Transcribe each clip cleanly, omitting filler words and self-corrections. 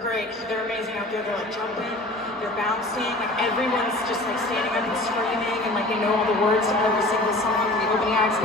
They're great. They're amazing out there. They're like jumping, they're bouncing, like everyone's just like standing up and screaming, and like they know all the words to every single song in the opening acts,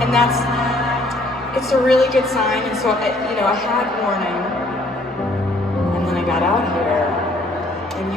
and it's a really good sign. And so I had warning, and then I got out here, and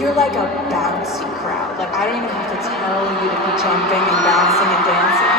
you're like a bouncy crowd. Like I don't even have to tell you to be jumping and bouncing and dancing.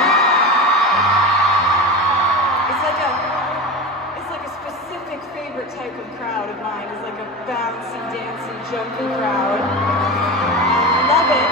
It's like a specific favorite type of crowd of mine. It's like a bouncy, dancing, jumping crowd. I love it.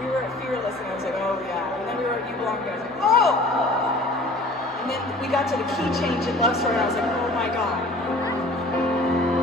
We were at Fearless, and I was like, oh yeah. And then we were at You Belong, and I was like, oh! And then we got to the key change in Love Story, and I was like, oh my god.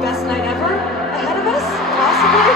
Best night ever ahead of us, possibly?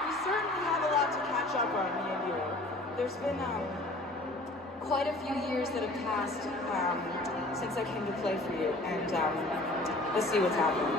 We certainly have a lot to catch up on, me and you. There's been quite a few years that have passed since I came to play for you, and let's see what's happened.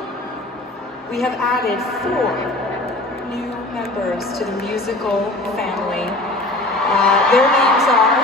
We have added 4 new members to the musical family. Their names are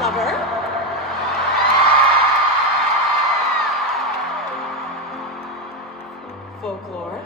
Lover, Folklore,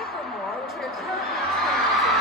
Evermore, which we are currently experiencing,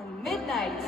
and Midnight.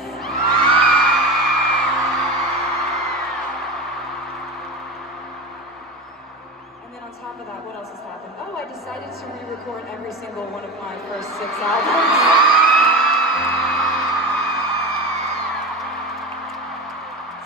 And then on top of that, what else has happened? Oh, I decided to re-record every single one of my first 6 albums.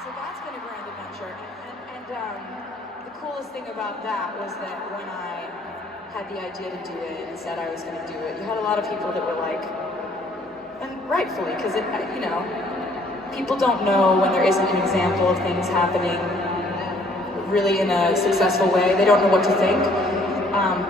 So that's been a grand adventure. And the coolest thing about that was that when I had the idea to do it and said I was going to do it, you had a lot of people that were like, and rightfully, because people don't know when there isn't an example of things happening really in a successful way. They don't know what to think.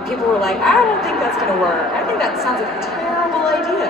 People were like, I don't think that's gonna work. I think that sounds like a terrible idea.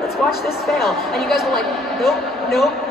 Let's watch this fail. And you guys were like, nope,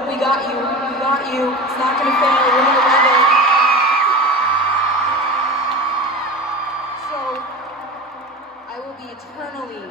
we got you. It's not gonna fail, we're gonna love it. So, I will be eternally,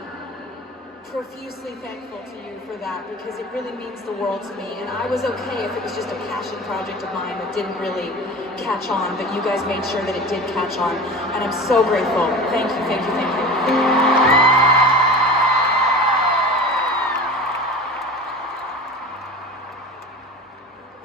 profusely thankful to you for that, because it really means the world to me. And I was okay if it was just a passion project of mine that didn't really catch on, but you guys made sure that it did catch on, and I'm so grateful. Thank you.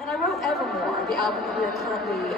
And I wrote Evermore, the album that we are currently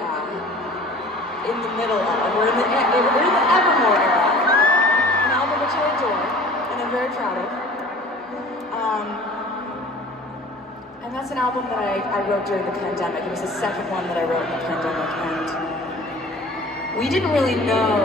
in the middle of. We're in the Evermore era, an album which I adore, and I'm very proud of. And that's an album that I wrote during the pandemic. It was the second one that I wrote in the pandemic, and we didn't really know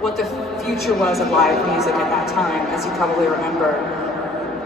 what the future was of live music at that time, as you probably remember.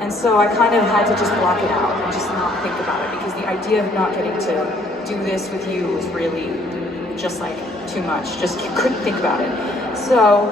And so I kind of had to just block it out and just not think about it, because the idea of not getting to do this with you was really just like too much. Just couldn't think about it. So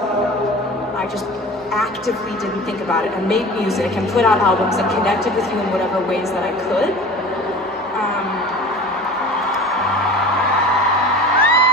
I just actively didn't think about it and made music and put out albums and connected with you in whatever ways that I could.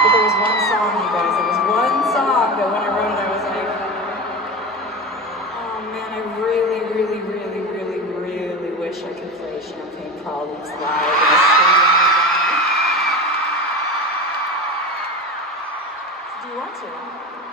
But there was one song, you guys, there was one song that when I wrote it, I was like, oh man, I really wish I could play Champagne Problems live in a stadium. Do you want to?